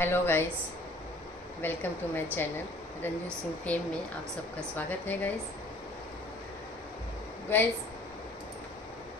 Hello guys, welcome to my channel Ranju Singh fame में आप सबका स्वागत है। गाइस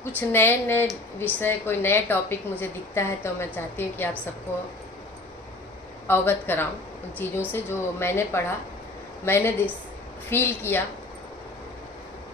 कुछ नए नए विषय, कोई नया टॉपिक मुझे दिखता है तो मैं चाहती हूँ कि आप सबको अवगत कराऊँ उन चीज़ों से जो मैंने पढ़ा, मैंने फील किया।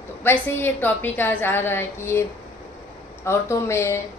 तो वैसे ही एक टॉपिक आज आ रहा है कि ये औरतों में,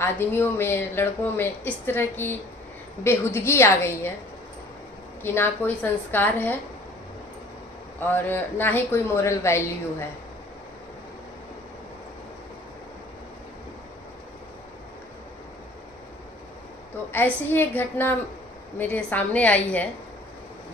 आदमियों में, लड़कों में इस तरह की बेहुदगी आ गई है कि ना कोई संस्कार है और ना ही कोई मोरल वैल्यू है। तो ऐसी ही एक घटना मेरे सामने आई है।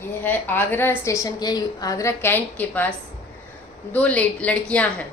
ये है आगरा स्टेशन के, आगरा कैंट के पास दो लड़कियां हैं।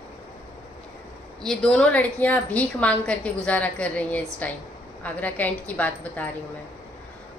ये दोनों लड़कियां भीख मांग करके गुजारा कर रही हैं इस टाइम। आगरा कैंट की बात बता रही हूँ मैं।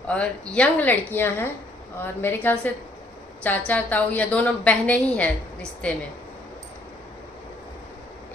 और यंग लड़कियां हैं और मेरे ख्याल से चाचा ताऊ या दोनों बहनें ही हैं रिश्ते में।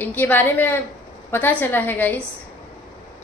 इनके बारे में पता चला है गाइस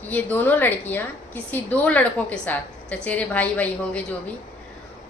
कि ये दोनों लड़कियां किसी दो लड़कों के साथ, चचेरे भाई भाई होंगे जो भी,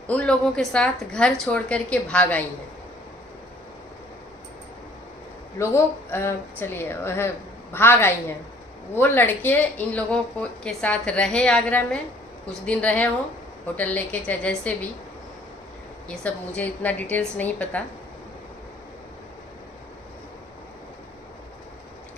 उन लोगों के साथ घर छोड़ कर के भाग आई हैं। भाग आई हैं। वो लड़के इन लोगों को के साथ रहे, आगरा में कुछ दिन रहे हों, होटल लेके चाहे जैसे भी, ये सब मुझे इतना डिटेल्स नहीं पता।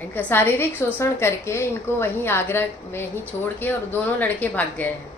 इनका शारीरिक शोषण करके इनको वहीं आगरा में ही छोड़ के और दोनों लड़के भाग गए हैं।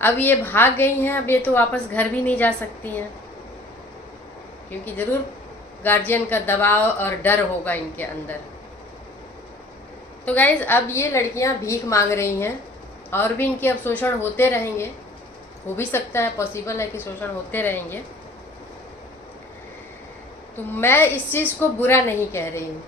अब ये भाग गई हैं, अब ये तो वापस घर भी नहीं जा सकती हैं क्योंकि ज़रूर गार्जियन का दबाव और डर होगा इनके अंदर। तो गाइज अब ये लड़कियां भीख मांग रही हैं और भी इनके अब शोषण होते रहेंगे। हो भी सकता है, पॉसिबल है कि शोषण होते रहेंगे। तो मैं इस चीज़ को बुरा नहीं कह रही हूँ,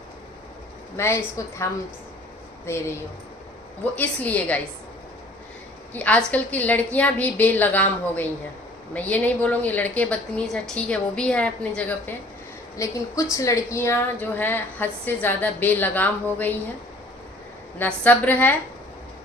मैं इसको थम दे रही हूँ। वो इसलिए गाइस कि आजकल की लड़कियां भी बेलगाम हो गई हैं। मैं ये नहीं बोलूँगी लड़के बदतमीज हैं, ठीक है वो भी है अपनी जगह पे, लेकिन कुछ लड़कियां जो हैं हद से ज़्यादा बेलगाम हो गई हैं। ना सब्र है,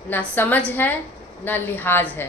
ना समझ है, ना लिहाज है।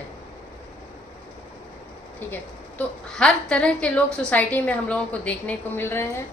ठीक है, तो हर तरह के लोग सोसाइटी में हम लोगों को देखने को मिल रहे हैं।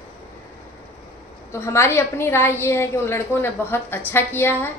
तो हमारी अपनी राय ये है कि उन लड़कों ने बहुत अच्छा किया है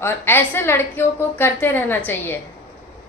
और ऐसे लड़कियों को करते रहना चाहिए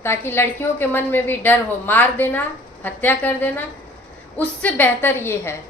ताकि लड़कियों के मन में भी डर हो। मार देना, हत्या कर देना, उससे बेहतर ये है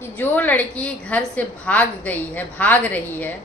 कि जो लड़की घर से भाग गई है, भाग रही है,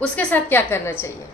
उसके साथ क्या करना चाहिए।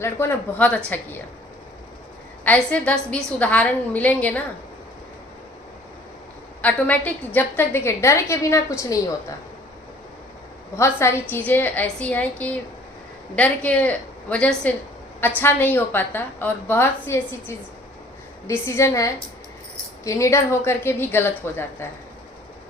लड़कों ने बहुत अच्छा किया। ऐसे 10-20 उदाहरण मिलेंगे ना। ऑटोमेटिक जब तक देखिए डर के बिना कुछ नहीं होता। बहुत सारी चीज़ें ऐसी हैं कि डर के वजह से अच्छा नहीं हो पाता और बहुत सी ऐसी चीज़ डिसीजन है कि निडर होकर के भी गलत हो जाता है।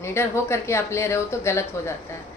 निडर हो करके आप ले रहे हो तो गलत हो जाता है।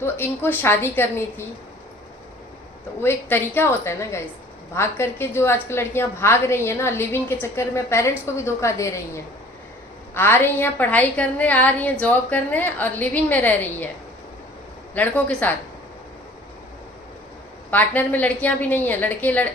तो इनको शादी करनी थी तो वो एक तरीका होता है ना गाइस। भाग करके जो आजकल लड़कियां भाग रही हैं ना, लिविंग के चक्कर में पेरेंट्स को भी धोखा दे रही हैं। आ रही हैं पढ़ाई करने, आ रही हैं जॉब करने और लिविंग में रह रही है लड़कों के साथ। पार्टनर में लड़कियां भी नहीं है,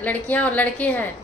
लड़कियां और लड़के हैं।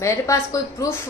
मेरे पास कोई प्रूफ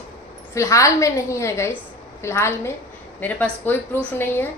फिलहाल में नहीं है गाइस, फिलहाल में मेरे पास कोई प्रूफ नहीं है।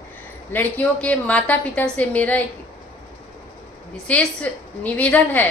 लड़कियों के माता पिता से मेरा एक विशेष निवेदन है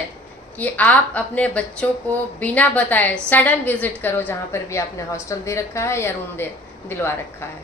कि आप अपने बच्चों को बिना बताए सडन विजिट करो जहाँ पर भी आपने हॉस्टल दे रखा है या रूम दिलवा रखा है।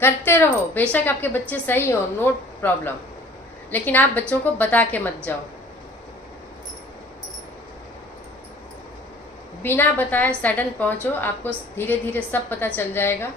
करते रहो, बेशक आपके बच्चे सही हो, नो प्रॉब्लम, लेकिन आप बच्चों को बता के मत जाओ। बिना बताए सडन पहुंचो, आपको धीरे धीरे सब पता चल जाएगा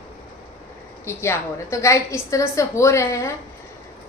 कि क्या हो रहा है। तो गाइड इस तरह से हो रहे हैं।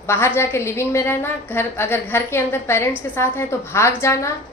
बाहर जाके लिविंग में रहना, अगर घर के अंदर पेरेंट्स के साथ है तो भाग जाना,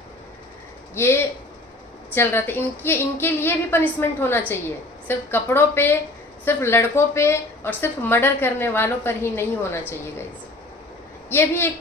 ये चल रहा था। इनके लिए भी पनिशमेंट होना चाहिए। सिर्फ कपड़ों पे, सिर्फ लड़कों पे और सिर्फ मर्डर करने वालों पर ही नहीं होना चाहिए गाइस। ये भी एक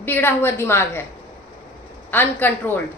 बिगड़ा हुआ दिमाग है, अनकंट्रोल्ड।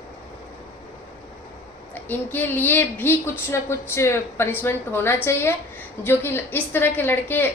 इनके लिए भी कुछ ना कुछ पनिशमेंट होना चाहिए जो कि इस तरह के लड़के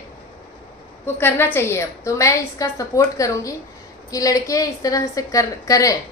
को करना चाहिए। अब तो मैं इसका सपोर्ट करूंगी कि लड़के इस तरह से करें।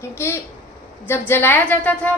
क्योंकि जब जलाया जाता था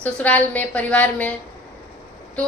ससुराल में, परिवार में, तो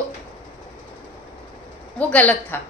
वो गलत था,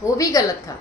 वो भी गलत था।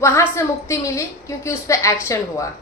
वहां से मुक्ति मिली क्योंकि उस पर एक्शन हुआ।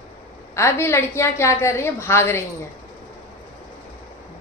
अब ये लड़कियां क्या कर रही हैं, भाग रही हैं।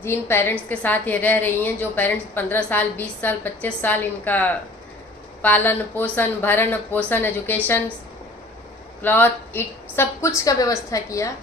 जिन पेरेंट्स के साथ ये रह रही हैं, जो पेरेंट्स 15 साल, 20 साल, 25 साल इनका पालन पोषण, भरण पोषण, एजुकेशन, क्लॉथ, इट सब कुछ का व्यवस्था किया,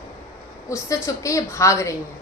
उससे छुप के ये भाग रही हैं।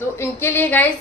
तो इनके लिए गाइस,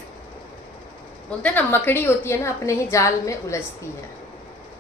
बोलते हैं ना, मकड़ी होती है ना, अपने ही जाल में उलझती है,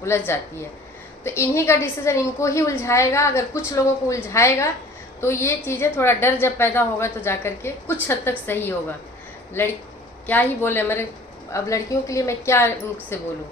उलझ जाती है। तो इन्हीं का डिसीजन इनको ही उलझाएगा। अगर कुछ लोगों को उलझाएगा तो ये चीज़ें, थोड़ा डर जब पैदा होगा तो जाकर के कुछ हद तक सही होगा। क्या ही बोले मेरे, अब लड़कियों के लिए मैं क्या उनसे बोलूं।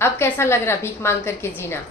अब कैसा लग रहा भीख मांग करके जीना,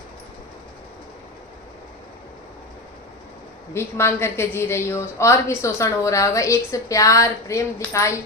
भीख मांग करके जी रही हो, और भी शोषण हो रहा होगा, एक से प्यार प्रेम दिखाई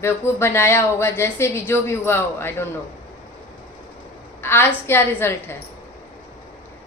बेवकूफ़ बनाया होगा, जैसे भी जो भी हुआ हो, आई डोंट नो। आज क्या रिजल्ट है।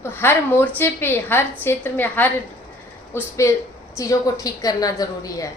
तो हर मोर्चे पे, हर क्षेत्र में, हर उस पे चीज़ों को ठीक करना ज़रूरी है।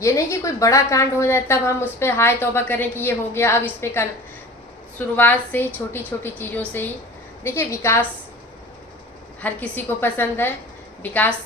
ये नहीं कि कोई बड़ा कांड हो जाए तब हम उस पर हाय तौबा करें कि ये हो गया, अब इस पे शुरुआत से ही, छोटी छोटी चीज़ों से ही। देखिए, विकास हर किसी को पसंद है, विकास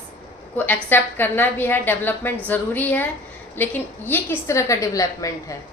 को एक्सेप्ट करना भी है, डेवलपमेंट ज़रूरी है, लेकिन ये किस तरह का डेवलपमेंट है,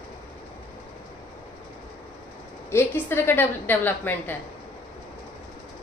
ये किस तरह का डेवलपमेंट है।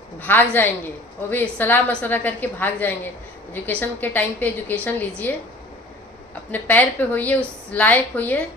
भाग जाएंगे, वो भी सलाह मशवरा करके भाग जाएंगे। एजुकेशन के टाइम पे एजुकेशन लीजिए, अपने पैर पे होइए, उस लायक होइए।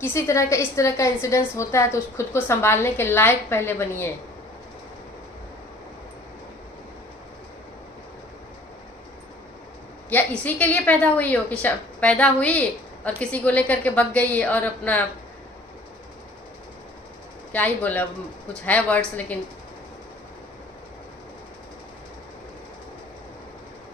किसी तरह का इस तरह का इंसिडेंस होता है तो खुद को संभालने के लायक पहले बनिए। या इसी के लिए पैदा हुई हो कि पैदा हुई और किसी को लेकर के भग गई और अपना, क्या ही बोला, कुछ है वर्ड्स, लेकिन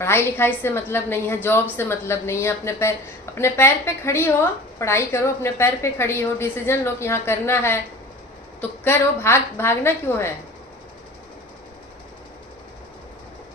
पढ़ाई लिखाई से मतलब नहीं है, जॉब से मतलब नहीं है। अपने पैर पे खड़ी हो, पढ़ाई करो, अपने पैर पे खड़ी हो, डिसीजन लो कि यहाँ करना है तो करो। भागना क्यों है,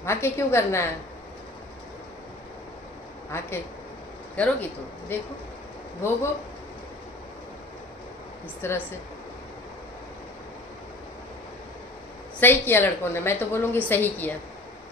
भाग के क्यों करना है, भाग के करोगी तो देखो, भोगो इस तरह से। सही किया लड़कों ने, मैं तो बोलूँगी सही किया।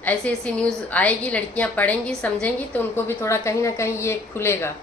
ऐसी ऐसी न्यूज़ आएगी, लड़कियां पढ़ेंगी, समझेंगी, तो उनको भी थोड़ा कहीं ना कहीं ये खुलेगा।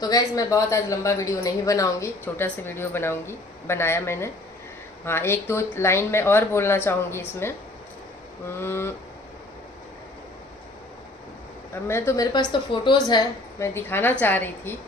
तो गाइज़, मैं बहुत आज लंबा वीडियो नहीं बनाऊंगी, छोटा सा वीडियो बनाया मैंने। हाँ, एक दो लाइन में और बोलना चाहूँगी इसमें। अब मैं तो, मेरे पास तो फ़ोटोज़ है, मैं दिखाना चाह रही थी,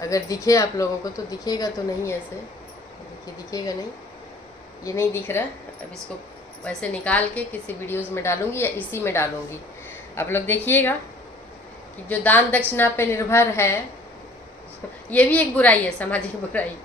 अगर दिखे आप लोगों को तो। दिखेगा तो नहीं, ऐसे देखिए, दिखेगा नहीं, ये नहीं दिख रहा। अब इसको वैसे निकाल के किसी वीडियोस में डालूंगी या इसी में डालूंगी। आप लोग देखिएगा कि जो दान दक्षिणा पे निर्भर है ये भी एक बुराई है, सामाजिक बुराई,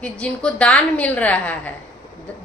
कि जिनको दान मिल रहा है,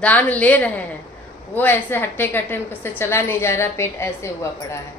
दान ले रहे हैं, वो ऐसे हट्टे कट्टे, उनको से चला नहीं जा रहा, पेट ऐसे हुआ पड़ा है।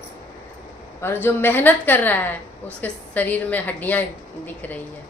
और जो मेहनत कर रहा है उसके शरीर में हड्डियां दिख रही है।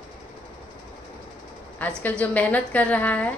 आजकल जो मेहनत कर रहा है,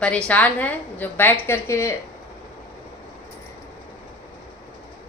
परेशान है, जो बैठ करके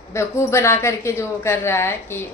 बेवकूफ़ बना करके जो कर रहा है कि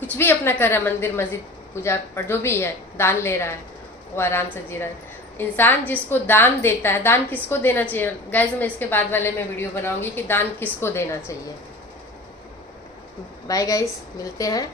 कुछ भी अपना कर रहा है, मंदिर मस्जिद पूजा पर जो भी है, दान ले रहा है, वो आराम से जी रहा है। इंसान जिसको दान देता है, दान किसको देना चाहिए गाइस, मैं इसके बाद वाले में वीडियो बनाऊंगी कि दान किसको देना चाहिए। बाय गाइस, मिलते हैं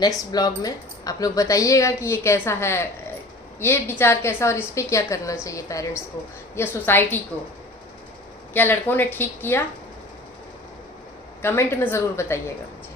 नेक्स्ट ब्लॉग में। आप लोग बताइएगा कि ये कैसा है, ये विचार कैसा, और इस पर क्या करना चाहिए पेरेंट्स को या सोसाइटी को। क्या लड़कों ने ठीक किया, कमेंट में ज़रूर बताइएगा मुझे।